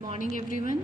Morning everyone,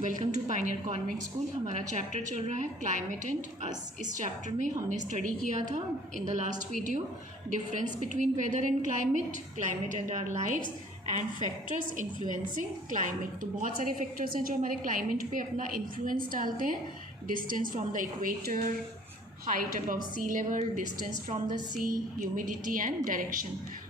welcome to pioneer convent school. हमारा chapter चल रहा है क्लाइमेट एंड अस। इस चैप्टर में हमने स्टडी किया था in the last video difference between weather and climate, climate and our lives and factors influencing climate. तो बहुत सारे फैक्टर्स हैं जो हमारे क्लाइमेट पे अपना इन्फ्लुएंस डालते हैं। Distance from the equator, height above sea level, distance from the sea, humidity and direction.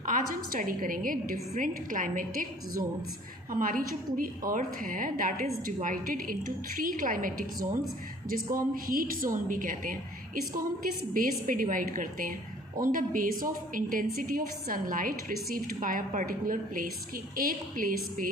आज हम स्टडी करेंगे डिफरेंट क्लाइमेटिक जोन्स। हमारी जो पूरी अर्थ है that is divided into 3 climatic zones, जिसको हम हीट जोन भी कहते हैं। इसको हम किस बेस पे डिवाइड करते हैं? On the base of intensity of sunlight received by a particular place, कि एक प्लेस पे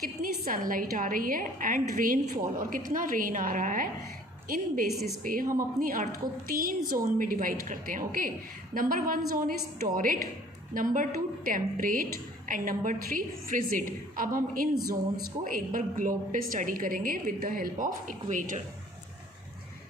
कितनी सनलाइट आ रही है एंड रेनफॉल और कितना रेन आ रहा है। इन बेसिस पे हम अपनी अर्थ को 3 जोन में डिवाइड करते हैं। Okay, number 1 zone is torrid, number 2 temperate and number 3 frigid. अब हम इन जोन्स को एक बार ग्लोब पे स्टडी करेंगे with the help of equator.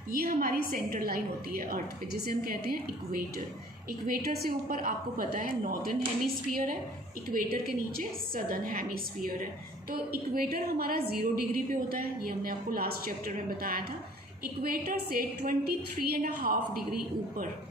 ये हमारी सेंट्रल लाइन होती है अर्थ पे, जिसे हम कहते हैं इक्वेटर। इक्वेटर से ऊपर आपको पता है नॉर्दर्न हेमिस्फीयर है, इक्वेटर के नीचे सदर्न हेमिस्फीयर है। तो इक्वेटर हमारा 0 डिग्री पे होता है, ये हमने आपको लास्ट चैप्टर में बताया था। इक्वेटर से 23.5 डिग्री ऊपर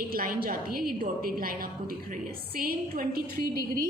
एक लाइन जाती है, ये डॉटेड लाइन आपको दिख रही है। सेम 23 डिग्री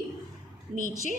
नीचे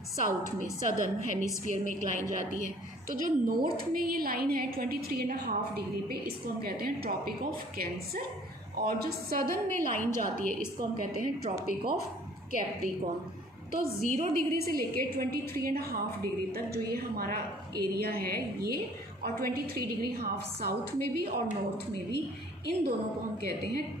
साउथ में सदर्न हेमिस्फीयर में एक लाइन जाती है। तो जो नॉर्थ में ये लाइन है 23.5 डिग्री पे, इसको हम कहते हैं ट्रॉपिक ऑफ कैंसर। और जो सदर्न में लाइन जाती है इसको हम कहते हैं ट्रॉपिक ऑफ कैप्रिकॉर्न। तो 0 डिग्री से लेके 23.5 डिग्री तक जो ये हमारा एरिया है ये, और 23 डिग्री हाफ साउथ में भी और नॉर्थ में भी, इन दोनों को हम कहते हैं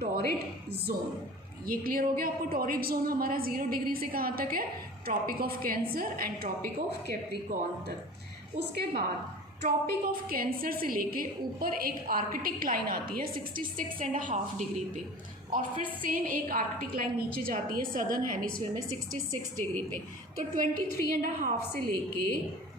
टॉरिड जोन। ये क्लियर हो गया आपको? टॉरिड जोन हमारा 0 डिग्री से कहाँ तक है? Tropic of cancer and tropic of capricorn तक। उसके बाद ट्रॉपिक ऑफ कैंसर से लेके ऊपर एक आर्कटिक लाइन आती है 66.5 डिग्री पे, और फिर सेम एक आर्कटिक लाइन नीचे जाती है सदर्न हेमिस्फीयर में 66 डिग्री पे। तो 23.5 से लेके,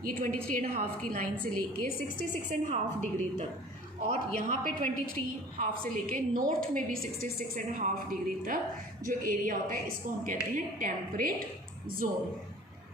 ये 23.5 की लाइन से लेके 66.5 डिग्री तक, और यहाँ पे 23.5 से लेके नॉर्थ में भी 66.5 डिग्री तक जो एरिया होता है इसको हम कहते हैं टेम्परेट जोन।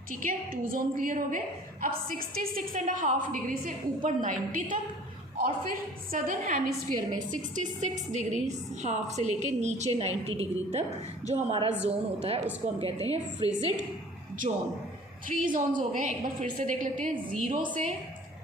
ठीक है, 2 जोन क्लियर हो गए। अब 66.5 डिग्री से ऊपर 90 तक, और फिर सदर्न हेमिस्फीयर में 66 डिग्री हाफ से लेके नीचे 90 डिग्री तक जो हमारा जोन होता है उसको हम कहते हैं फ्रिजिड जोन। 3 जोन्स हो गए, एक बार फिर से देख लेते हैं। 0 से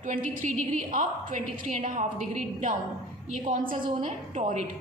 23 डिग्री अप, 23.5 डिग्री डाउन, ये कौन सा जोन है? टॉरिड।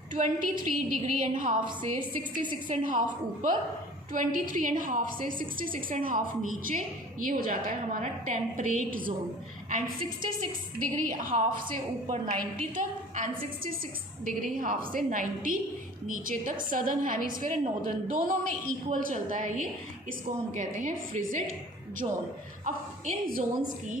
23 डिग्री एंड हाफ से 66.5 ऊपर, 23.5 से 66.5 नीचे, ये हो जाता है हमारा temperate zone. And 66 degree half से ऊपर 90 तक, एंड 66 डिग्री हाफ से 90 नीचे तक सदर्न हेमिस्फीयर एंड नॉर्दर्न दोनों में इक्वल चलता है ये, इसको हम कहते हैं फ्रिजिड जोन। अब इन जोन्स की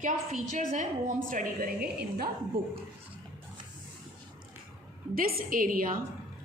क्या फीचर्स हैं वो हम स्टडी करेंगे in the book. This area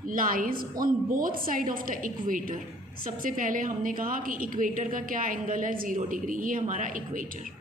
lies on both side of the equator. सबसे पहले हमने कहा कि इक्वेटर का क्या एंगल है? 0 डिग्री। ये हमारा equator.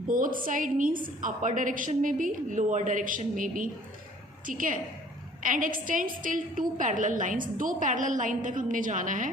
Both side means upper direction में भी, लोअर डायरेक्शन में भी। ठीक है, and extends till 2 parallel lines. 2 parallel line तक हमने जाना है।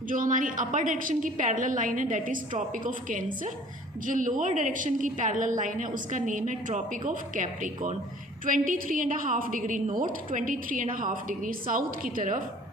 जो हमारी अपर डायरेक्शन की पैरेलल लाइन है that is tropic of cancer. जो लोअर डायरेक्शन की पैरेलल लाइन है उसका नेम है tropic of capricorn. 23.5 degree north, 23.5 degree south की तरफ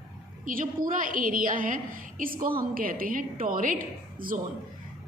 ये जो पूरा एरिया है इसको हम कहते हैं torrid zone.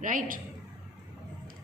Right,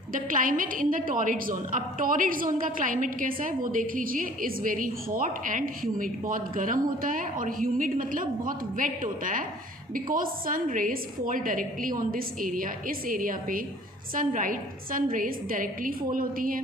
the climate in the torrid zone. अब टॉरिड जोन का क्लाइमेट कैसा है वो देख लीजिए। Is very hot and humid, बहुत गर्म होता है, और ह्यूमिड मतलब बहुत वेट होता है, because sun rays fall directly on this area. इस एरिया पे सन रेज डायरेक्टली फॉल होती हैं।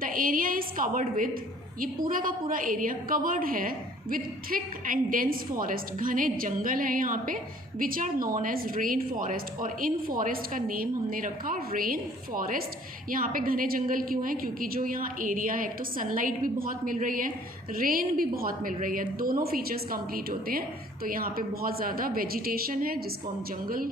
The area is covered with, ये पूरा का पूरा एरिया कवर्ड है with thick and dense forest. घने जंगल हैं यहाँ पे, which are known as rain forest, और इन फॉरेस्ट का नेम हमने रखा रेन फॉरेस्ट। यहाँ पे घने जंगल क्यों हैं? क्योंकि जो यहाँ एरिया है तो सनलाइट भी बहुत मिल रही है, रेन भी बहुत मिल रही है, दोनों फीचर्स कंप्लीट होते हैं। तो यहाँ पे बहुत ज़्यादा वेजिटेशन है जिसको हम जंगल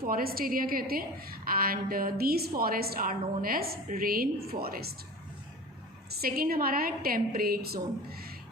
फॉरेस्ट एरिया कहते हैं, and these forest are known as rain forest. Second हमारा है टेम्परेट जोन।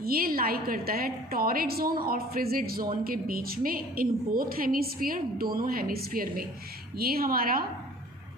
ये लाई करता है टॉरिड जोन और फ्रिजिड जोन के बीच में, इन बोथ हेमिस्फीयर, दोनों हेमिस्फीयर में। ये हमारा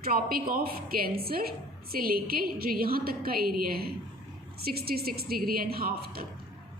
ट्रॉपिक ऑफ कैंसर से लेके जो यहाँ तक का एरिया है 66 डिग्री एंड हाफ तक,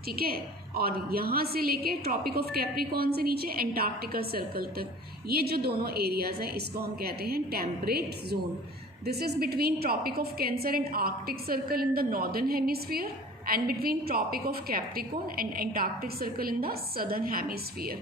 ठीक है, और यहाँ से लेके ट्रॉपिक ऑफ कैप्रिकॉर्न से नीचे एंटार्क्टिका सर्कल तक, ये जो दोनों एरियाज़ हैं इसको हम कहते हैं temperate zone. This is between tropic of cancer and arctic circle in the northern hemisphere and between Tropic of Capricorn and Antarctic Circle in the southern hemisphere.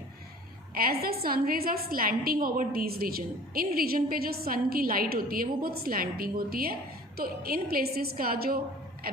As the sun rays are slanting over these region, in region पे जो sun की light होती है वो बहुत slanting होती है, तो इन places का जो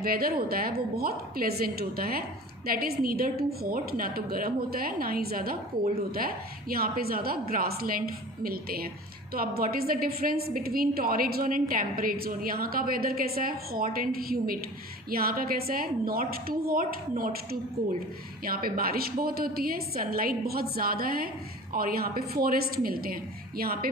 weather होता है वो बहुत pleasant होता है. That is neither too hot, ना तो गर्म होता है ना ही ज़्यादा कोल्ड होता है. यहाँ पे ज़्यादा ग्रासलैंड मिलते हैं. तो अब what is the difference between torrid zone and temperate zone? यहाँ का वेदर कैसा है? Hot and humid. यहाँ का कैसा है? Not too hot not too cold. यहाँ पे बारिश बहुत होती है, सनलाइट बहुत ज़्यादा है और यहाँ पे फॉरेस्ट मिलते हैं. यहाँ पे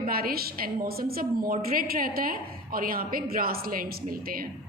बारिश एंड मौसम सब मॉडरेट रहता है और यहाँ पे ग्रासलैंड्स मिलते हैं.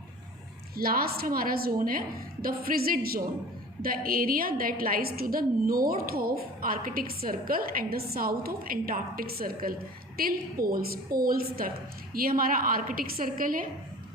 लास्ट हमारा जोन है the frigid zone, the area that lies to the north of Arctic Circle and the south of Antarctic Circle till poles तक. ये हमारा आर्कटिक सर्कल है.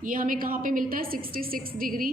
ये हमें कहाँ पे मिलता है? 66 डिग्री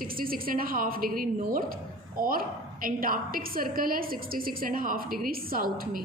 66.5 डिग्री नॉर्थ, और एंटार्क्टिक सर्कल है 66.5 डिग्री साउथ में.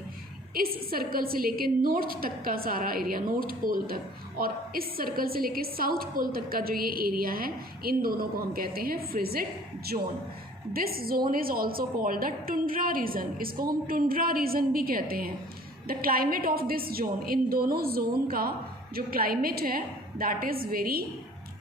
इस सर्कल से लेके नॉर्थ तक का सारा एरिया, नॉर्थ पोल तक, और इस सर्कल से लेके साउथ पोल तक का जो ये एरिया है, इन दोनों को हम कहते हैं frigid zone. This zone is also called the tundra region. इसको हम टुंड्रा रीजन भी कहते हैं. The climate of this zone, इन दोनों जोन का जो क्लाइमेट है that is very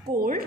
cold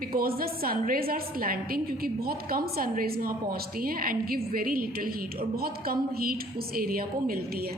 because the sunrays are slanting, क्योंकि बहुत कम सनरेज वहाँ पहुँचती हैं and give very little heat, और बहुत कम हीट उस एरिया को मिलती है.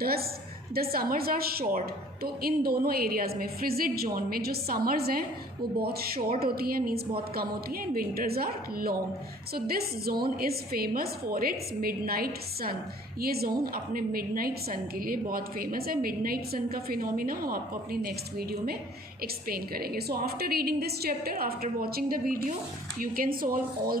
दस द समर्स आर शॉर्ट. तो इन दोनों एरियाज़ में फ्रिजिड जोन में जो समर्स हैं वो बहुत शॉर्ट होती हैं, मीन्स बहुत कम होती हैं, and winters are long. So this zone is famous for its midnight sun. ये जोन अपने मिडनाइट सन के लिए बहुत फेमस है. मिडनाइट सन का फिनोमिना हम आपको अपनी नेक्स्ट वीडियो में एक्सप्लेन करेंगे. So after reading this chapter, after watching the video, you can solve all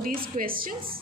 these questions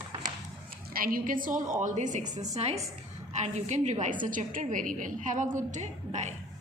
and you can solve all these exercise and you can revise the chapter very well. Have a good day. Bye.